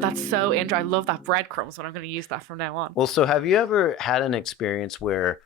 That's so interesting. I love that breadcrumbs, but I'm going to use that from now on. Well, so have you ever had an experience where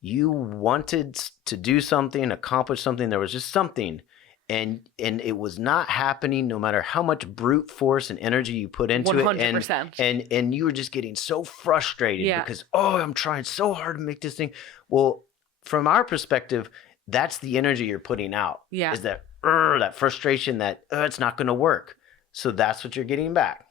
you wanted to do something, accomplish something, there was just something, and it was not happening no matter how much brute force and energy you put into it, 100%. and you were just getting so frustrated because, oh, I'm trying so hard to make this thing. Well, from our perspective, that's the energy you're putting out. Is that that frustration that it's not going to work. So that's what you're getting back.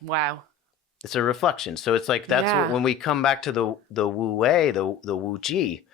Wow. It's a reflection. So it's like that's what, when we come back to the Wu Wei, the Wu Ji,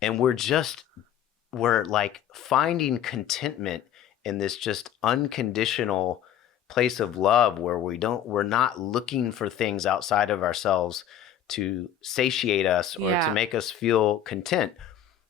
and we're like finding contentment in this just unconditional place of love where we're not looking for things outside of ourselves to satiate us or to make us feel content.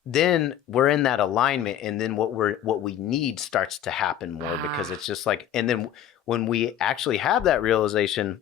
Then we're in that alignment, and then what we need starts to happen more because it's just like, and then when we actually have that realization,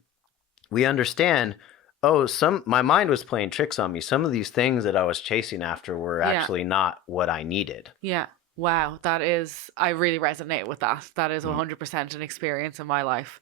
we understand, oh, my mind was playing tricks on me. Some of these things that I was chasing after were actually not what I needed. Yeah. Wow. I really resonate with that. That is 100% an experience in my life,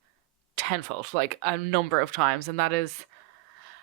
tenfold, like a number of times. And that is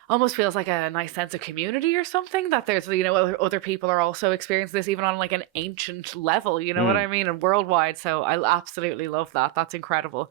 almost feels like a nice sense of community or something, that there's, other people are also experiencing this even on like an ancient level, you know what I mean? And worldwide. So I absolutely love that. That's incredible.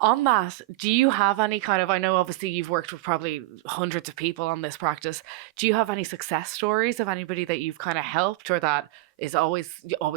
On that, do you have any kind of, I know obviously you've worked with probably hundreds of people on this practice. Do you have any success stories of anybody that you've kind of helped or that is always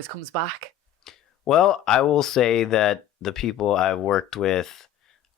comes back? Well, I will say that the people I've worked with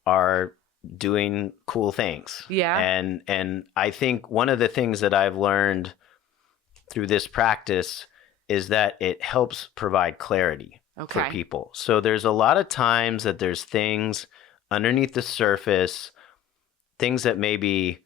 are doing cool things. Yeah. And I think one of the things that I've learned through this practice is that it helps provide clarity for people. So there's a lot of times that there's things underneath the surface, things that maybe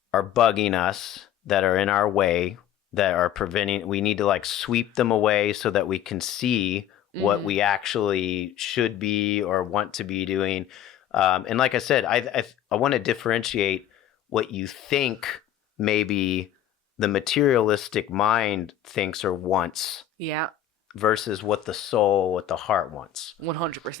are bugging us, that are in our way, that are preventing, we need to like sweep them away so that we can see what we actually should be or want to be doing. And like I said, I want to differentiate what you think maybe the materialistic mind thinks or wants. Yeah. Versus what the soul, what the heart wants. 100%.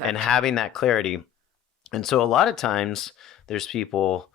And having that clarity. And so a lot of times there's people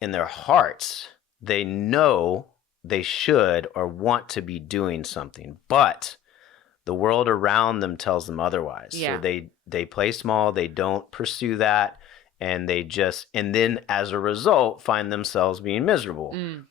in their hearts, they know they should or want to be doing something, but the world around them tells them otherwise. Yeah. So they play small, they don't pursue that, and and then as a result find themselves being miserable.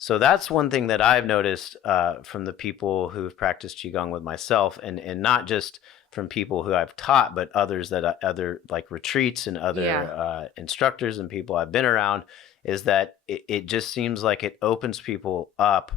So that's one thing that I've noticed from the people who've practiced Qigong with myself, and not just from people who I've taught, but others other like retreats and other instructors and people I've been around, is that it just seems like it opens people up,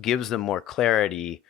gives them more clarity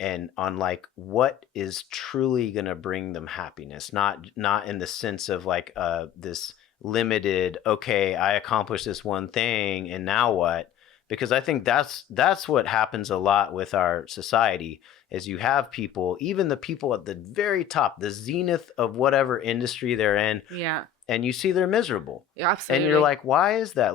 and on like what is truly going to bring them happiness, not in the sense of like this limited, okay, I accomplished this one thing and now what? Because I think that's what happens a lot with our society is you have people, even the people at the very top, the zenith of whatever industry they're in. Yeah. And you see they're miserable. Yeah, absolutely. And you're like, why is that?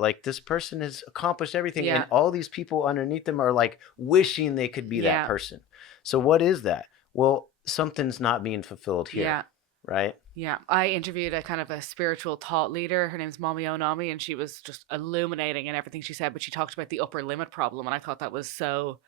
Like this person has accomplished everything and all these people underneath them are like wishing they could be that person. So what is that? Well, something's not being fulfilled here. Yeah. Right? Yeah. I interviewed a kind of a spiritual thought leader. Her name's Mami Onami, and she was just illuminating in everything she said, but she talked about the upper limit problem. And I thought that was so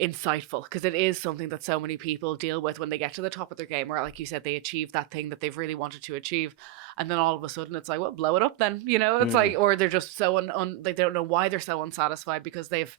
insightful because it is something that so many people deal with when they get to the top of their game, where like you said, they achieve that thing that they've really wanted to achieve, and then all of a sudden it's like, well, blow it up then, it's like, or they're just so they don't know why they're so unsatisfied because they've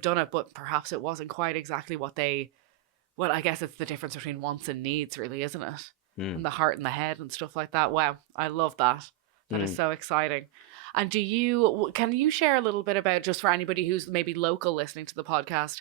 done it, but perhaps it wasn't quite exactly what I guess it's the difference between wants and needs, really, isn't it? And the heart and the head and stuff like that. Wow, I love that. That is so exciting. And can you share a little bit about, just for anybody who's maybe local listening to the podcast,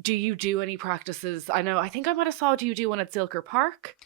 do you do any practices? I think I might have saw, do you do one at Zilker Park?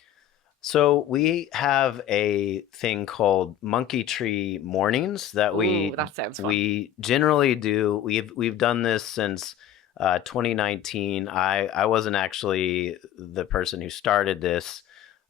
So we have a thing called Monkey Tree Mornings that that sounds fun. We generally do. We've done this since 2019. I wasn't actually the person who started this,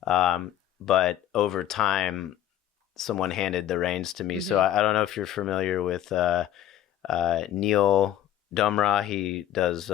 but over time, someone handed the reins to me. So I don't know if you're familiar with Neil Dumra. He does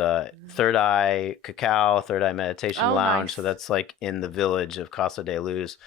Third Eye Cacao, Third Eye Meditation Oh, Lounge. So nice. that's like in the village of Casa de Luz.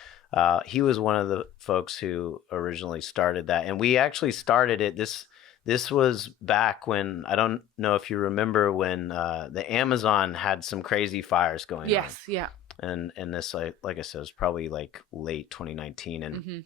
He was one of the folks who originally started that, and we actually started it. This was back when, I don't know if you remember, when the Amazon had some crazy fires going on, Yes, yeah. and this, like I said, was probably like late 2019, and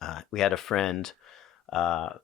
Hmm. we had a friend, uh,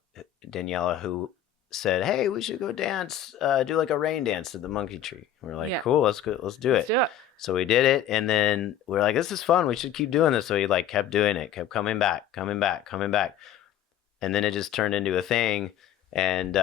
Daniela, who said, "Hey, we should go dance, do like a rain dance at the monkey tree." We're like, Yeah. "Cool, let's go, let's do Let's it." do it. So we did it, and then we're like, "This is fun. We should keep doing this." So he like kept doing it, kept coming back, coming back, coming back, and then it just turned into a thing. And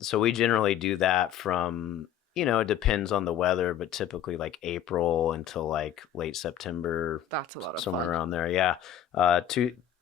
so we generally do that from, it depends on the weather, but typically like April until like late September, That's a lot of somewhere fun. around there. Yeah.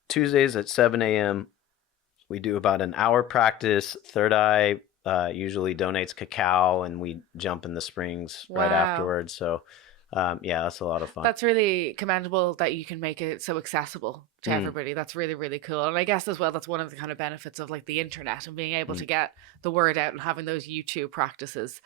Tuesdays at 7 a.m. We do about an hour practice. Third Eye usually donates cacao, and we jump in the springs right Wow. afterwards. So, yeah, that's a lot of fun. That's really commendable that you can make it so accessible to Mm, everybody. That's really, really cool. And I guess as well, that's one of the kind of benefits of like the internet and being able to mm. get the word out and having those YouTube practices.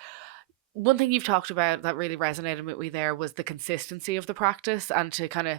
One thing you've talked about that really resonated with me there was the consistency of the practice and to kind of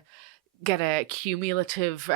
get a cumulative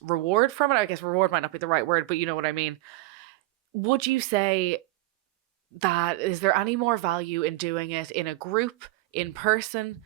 reward from it. I guess reward might not be the right word, but you know what I mean. Would you say that is there any more value in doing it in a group, in person,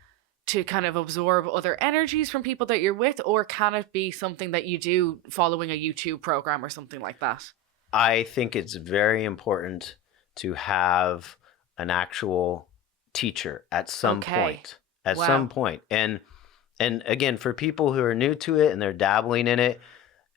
to kind of absorb other energies from people that you're with, or can it be something that you do following a YouTube program or something like that? I think it's very important to have an actual teacher at some Okay. point. At some Wow. point. And again, for people who are new to it and they're dabbling in it,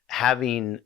having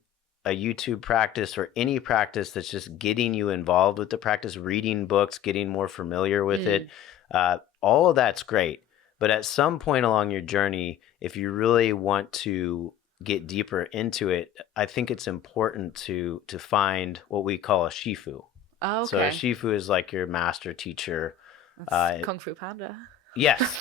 a YouTube practice or any practice that's just getting you involved with the practice, reading books, getting more familiar with it, Mm, all of that's great. But at some point along your journey, if you really want to get deeper into it, I think it's important to find what we call a shifu. So a okay. shifu is like your master teacher. That's Uh, Kung Fu Panda. yes,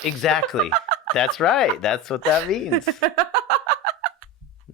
exactly. That's right. That's what that means.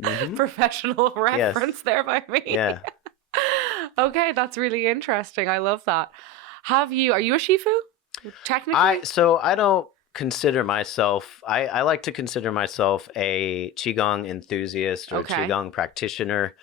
Hmm. Professional Yes. reference there by me. Yeah. Okay, that's really interesting. I love that. Are you a Shifu? I Technically? so I don't consider myself. I like to consider myself a qigong enthusiast or a Okay. qigong practitioner.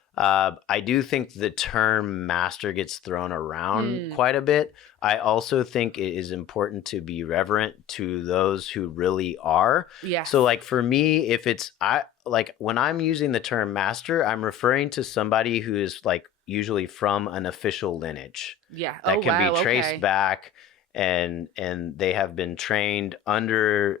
I do think the term master gets thrown around Hmm. quite a bit. I also think it is important to be reverent to those who really are. Yes. So, like for me, if it's I like when I'm using the term master, I'm referring to somebody who is like usually from an official lineage Yeah. Oh, that can be wow. traced Okay. back, and they have been trained under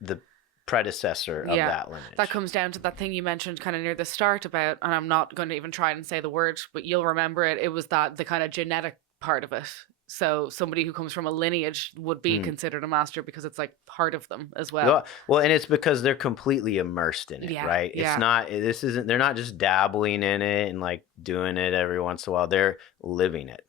the predecessor of Yeah. that That lineage. comes down to that thing you mentioned kind of near the start about, and I'm not going to even try and say the word, but you'll remember it. It was that the kind of genetic part of it. So somebody who comes from a lineage would be Hmm. considered a master because it's like part of them as well. Well, and it's because they're completely immersed in it, Yeah. right? It's Yeah. not, this isn't, they're not just dabbling in it and like doing it every once in a while. They're living it.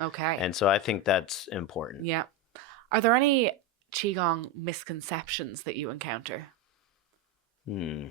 Okay. And so I think that's important. Yeah. Are there any Qigong misconceptions that you encounter? Hmm.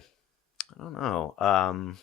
I don't know.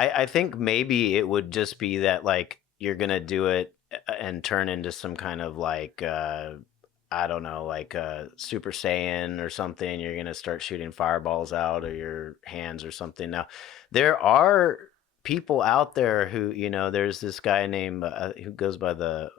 I think maybe it would just be that like you're gonna do it and turn into some kind of like I don't know, like a Super Saiyan or something. You're gonna start shooting fireballs out of your hands or something. Now, there are people out there who, there's this guy named who goes by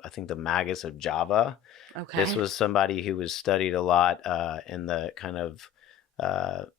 I think the Magus of Java. This Okay. was somebody who was studied a lot in the kind of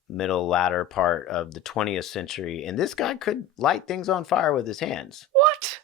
middle latter part of the 20th century, and this guy could light things on fire with his hands. What?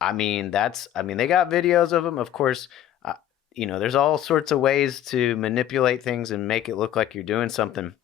I mean, they got videos of him, of course. uh, there's all sorts of ways to manipulate things and make it look like you're doing something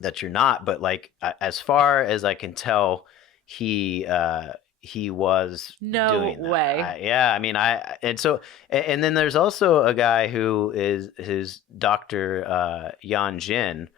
that you're not, but like as far as I can tell, he was No doing that. way. Yeah, I mean, and so and then there's also a guy who is his Dr. Yan Jin,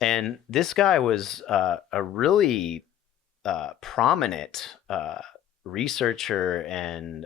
and this guy was a really prominent researcher and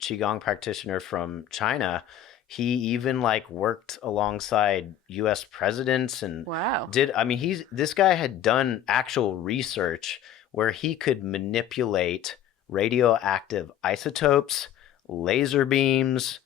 qigong practitioner from China. He even like worked alongside U.S. presidents and Wow. did. I mean, this guy had done actual research where he could manipulate radioactive isotopes laser beams,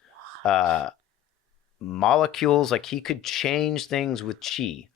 molecules. Like he could change things with chi.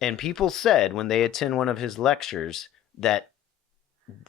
And people said when they attend one of his lectures that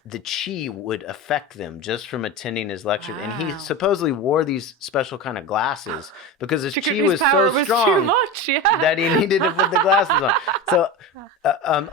the chi would affect them just from attending his lecture. Wow. And he supposedly wore these special kind of glasses because his chi was so strong too much, that he needed to put the glasses on. So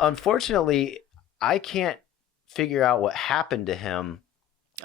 unfortunately, I can't figure out what happened to him.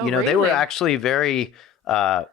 Really? They were actually very the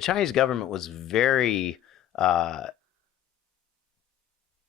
Chinese government was very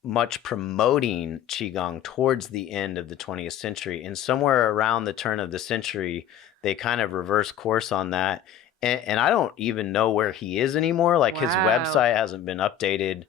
much promoting Qigong towards the end of the 20th century. And somewhere around the turn of the century, they kind of reversed course on that. And I don't even know where he is anymore. Like his website hasn't been updated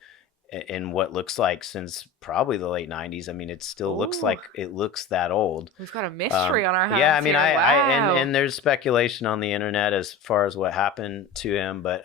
in what looks like since probably the late 90s. I mean, it still looks like it looks that old. We've got a mystery on our hands. Yeah, I mean, and there's speculation on the internet as far as what happened to him. But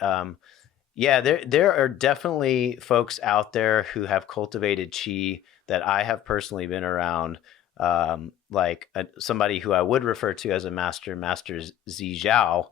yeah, there are definitely folks out there who have cultivated chi that I have personally been around, like somebody who I would refer to as a Master Zi Zhao,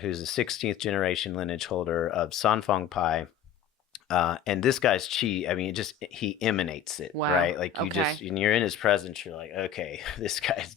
who's a 16th generation lineage holder of Sanfeng Pai. And this guy's chi, I mean, he emanates it, right? Like when you're in his presence, you're like, okay, this guy's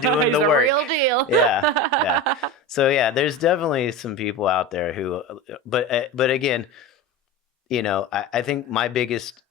doing the work. He's a real deal. Yeah. So yeah, there's definitely some people out there who, but again, I think my biggest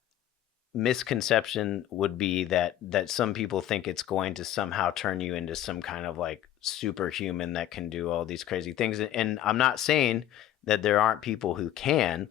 misconception would be that some people think it's going to somehow turn you into some kind of like superhuman that can do all these crazy things. And I'm not saying that there aren't people who can.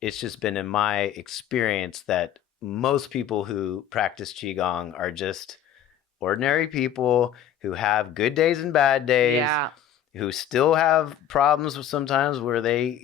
It's just been in my experience that most people who practice Qigong are just ordinary people who have good days and bad days, who still have problems with sometimes where they,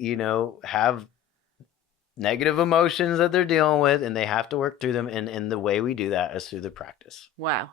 have negative emotions that they're dealing with and they have to work through them. And the way we do that is through the practice. Wow.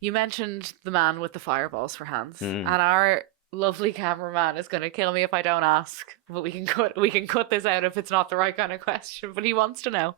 You mentioned the man with the fireballs for hands, and our lovely cameraman is going to kill me if I don't ask, but we can cut this out if it's not the right kind of question. But he wants to know: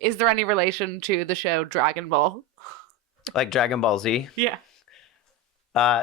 is there any relation to the show Dragon Ball? Like Dragon Ball Z? Yeah.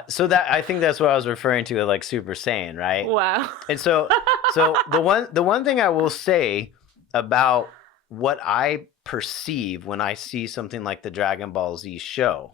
So that I think that's what I was referring to, like Super Saiyan, right? Wow. And so the one thing I will say about what I perceive when I see something like the Dragon Ball Z show,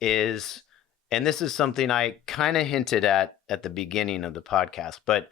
is. And this is something I kind of hinted at the beginning of the podcast, but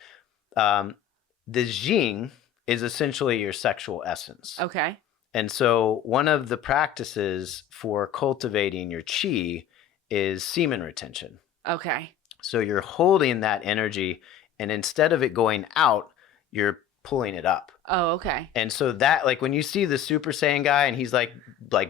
the Jing is essentially your sexual essence. Okay. And so one of the practices for cultivating your chi is semen retention. Okay. So you're holding that energy, and instead of it going out, you're pulling it up. Oh, okay. And so that, like, when you see the Super Saiyan guy and he's like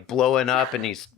blowing up and he's,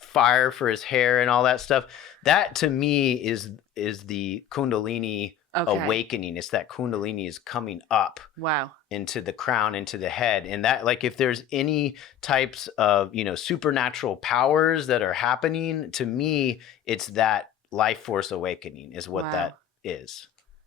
fire for his hair and all that stuff, that to me is the Kundalini awakening. It's that Kundalini is coming up. Wow. Into the crown, into the head. And that, like, if there's any types of, supernatural powers that are happening, to me, it's that life force awakening is what that is.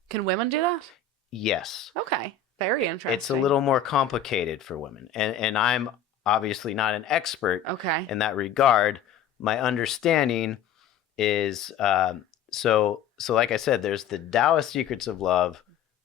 Can women do that? Yes. Okay. Very interesting. It's a little more complicated for women. And I'm obviously not an expert in that regard. My understanding is, so like I said, there's the Taoist Secrets of Love,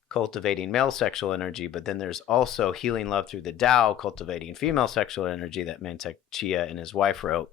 cultivating male sexual energy, but then there's also Healing Love Through the Tao, cultivating female sexual energy that Mantek Chia and his wife wrote.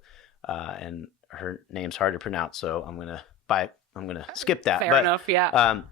And her name's hard to pronounce, so I'm gonna skip that. Fair enough, yeah.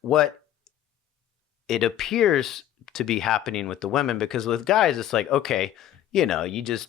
What it appears to be happening with the women, because with guys, it's like, okay, you just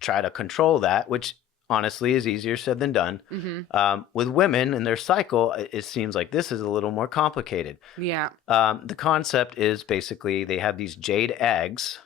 try to control that, which honestly is easier said than done. Mm-hmm. With women and their cycle, it seems like this is a little more complicated. Yeah. The concept is basically they have these jade eggs,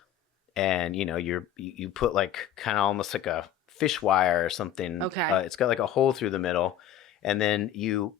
and you put like kind of almost like a fish wire or something. Okay. It's got like a hole through the middle, and then you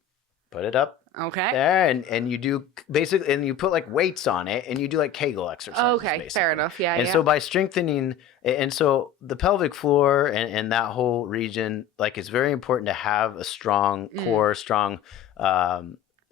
put it up. Okay. There, and you do basically, and you put like weights on it, and you do like Kegel exercises. Okay, basically. fair enough. Yeah. And so by strengthening, and so the pelvic floor and that whole region, like, it's very important to have a strong core, strong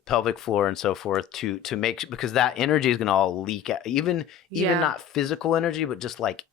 pelvic floor, and so forth to make, because that energy is going to all leak out, even not physical energy, but just like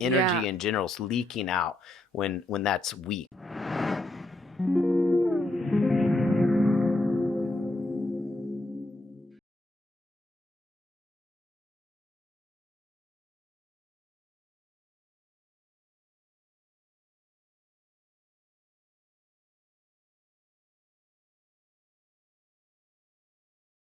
energy in general is leaking out when that's weak.